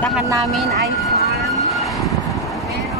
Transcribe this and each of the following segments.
Tahan namin ay farm. Pero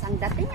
ang dating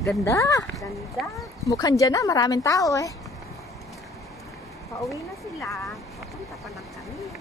Ganda. Ganda. Mukhang dyan na, maraming tao eh. Pauwi na sila. Papunta pa lang kami.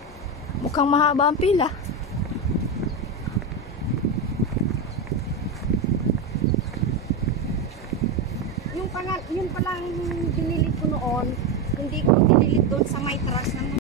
Mukhang mahaba ang pila. Yun palang dinilit ko noon. Hindi ko dinilit doon sa may trust ng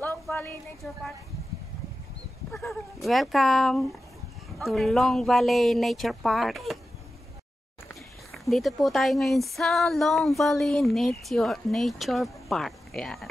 Long Valley Nature Park. Welcome to Long Valley Nature Park. Dito po tayo ngayon sa Long Valley Nature Park. Ayan.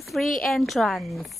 Free entrance.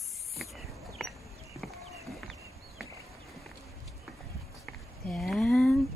Ayan.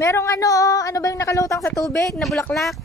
Merong ano ba yung nakalutang sa tubig na bulaklak?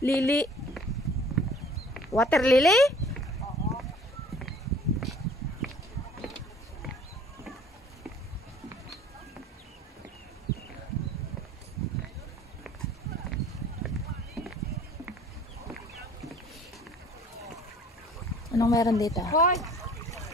Lily. Water lily? Oo. Anong meron dito? Hoy,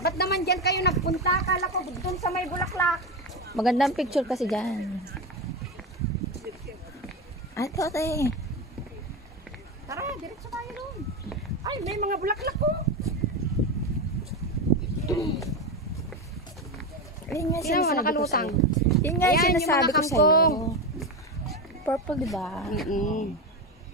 ba't naman dyan kayo nagpunta? Akala ko dun sa may bulaklak. Magandang picture kasi dyan. Ito, ate. Tara, diretso tayo doon. Ay, may mga bulaklak ko. Yun nga Sino sinasabi ko nakalutang? sa'yo. Yun nga Ayan, yung sinasabi mga ko sa'yo. kangkong. Purple, diba?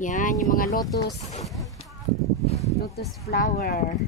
Yan, yung mga lotus. Lotus flower.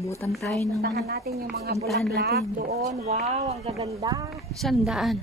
Butan tayo ng Puntahan natin yung mga Puntahan bulaklak natin. doon. Wow, ang gaganda. saan daan.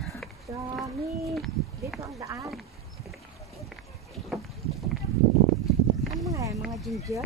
Dami. Dito ang daan. Ano mga yan? Mga ginger?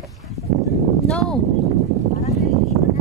No. Parang naliliit na.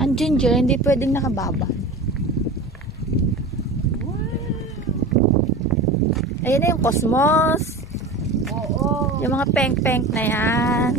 Ang ginger, hindi pwedeng nakababa. Wow. Ayan na yung cosmos. Oo. Yung mga pink-pink na yan.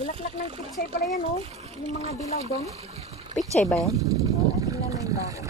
Bulaklak ng pitsay pala yan, oh. Yung mga dilaw doon. Pichay ba yan? Oo, tingnan mo yung bako.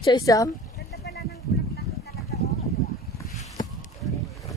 Choysam? Ganda pala ng bulaklak talaga. Oh.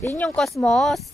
Yun yung cosmos.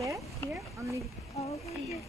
Where? Here? Only. Oh, okay.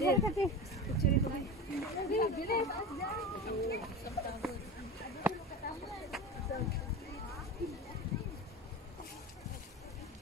There.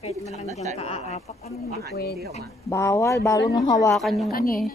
Kahit man lang dyan kaaapak, ano hindi pwede. Bawal ng hawakan yung ano eh.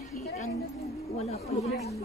Wala pa yan.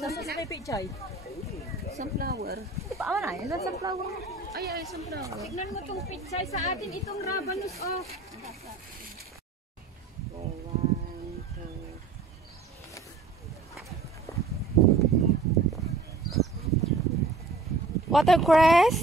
Nasa sa pepe chay? Sunflower. Paano na? Yan sunflower. Ay, sunflower. Tignan mo itong pitsay sa atin, itong rabanus, oh. Watercress?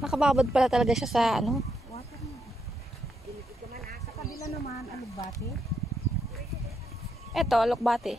Nakababad pala talaga siya sa ano. Sa kabila naman, alugbati. Eto, alokbate.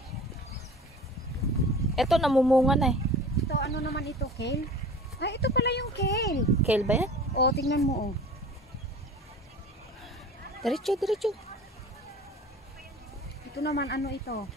Eto, namumunga na eh. Ito, ano naman ito, kale? Ay, ito pala yung kale. Kale ba yan? Oh, tingnan mo, oh. Diretso. Ito naman, ano ito?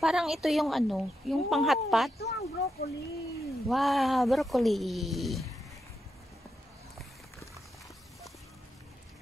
Parang ito yung ano, yung panghatpat. Ito ang broccoli. Wow, broccoli.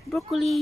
Broccoli.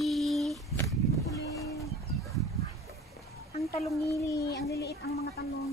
Ang talongili, ang liliit ang mga talong.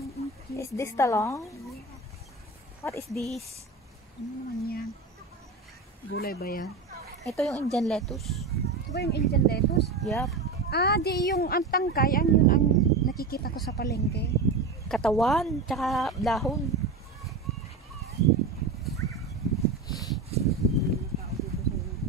Is this talong? What is this? Ano naman yan? Gulay ba yan? Ito yung Indian lettuce. Ito ba yung Indian lettuce? Yup. Ah, di yung ang tangkay, yun ang nakikita ko sa palengke. Katawan, tsaka dahon.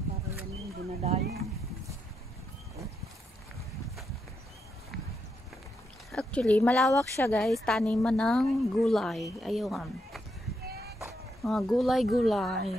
Para yan yung dinadayo. Actually, malawak siya guys. Taniman ng gulay. Ayun. Mga gulay-gulay.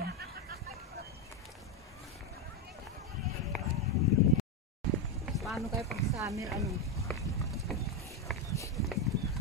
Paano kayo pag summer, ano?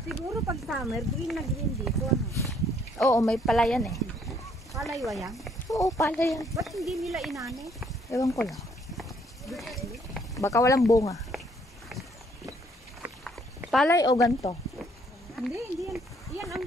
Siguro pag summer, green na green dito, ano? Oo, may palayan eh. Palaywa yan? Oo, palayan. Ba't hindi nila inani? Ewan ko lang. Baka walang bunga. Palay o ganto? Hindi yan.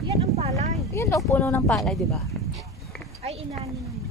Yan ang palay. Yan o, puno ng palay, di ba? Ay, inani naman.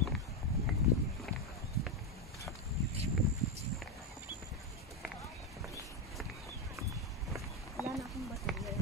Wala na akong baterya.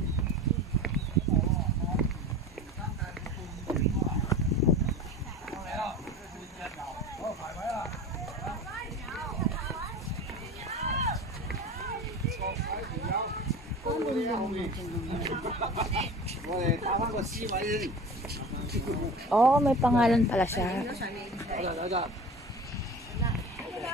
Oo, may pangalan pala siya.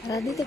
Tara dito.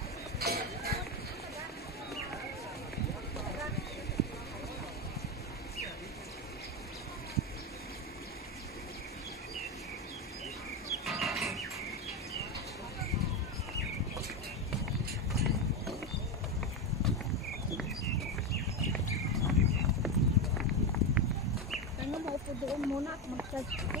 Ano, maupo doon muna at mag-charge ko.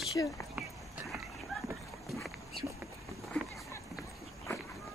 Sure.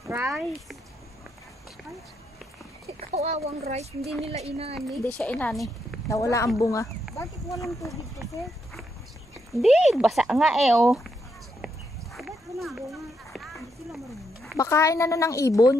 Rice. Ay, kawawang rice. Hindi nila inani. Hindi siya inani. Nawala ang bunga. Bakit walang tubig kasi? Hindi, basa nga eh, oh. Ba't walang bunga? Hindi sila marunong. Bakain ano ng ibon.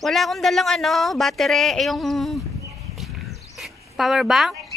Wala akong dalang ano, battery, yung power bank.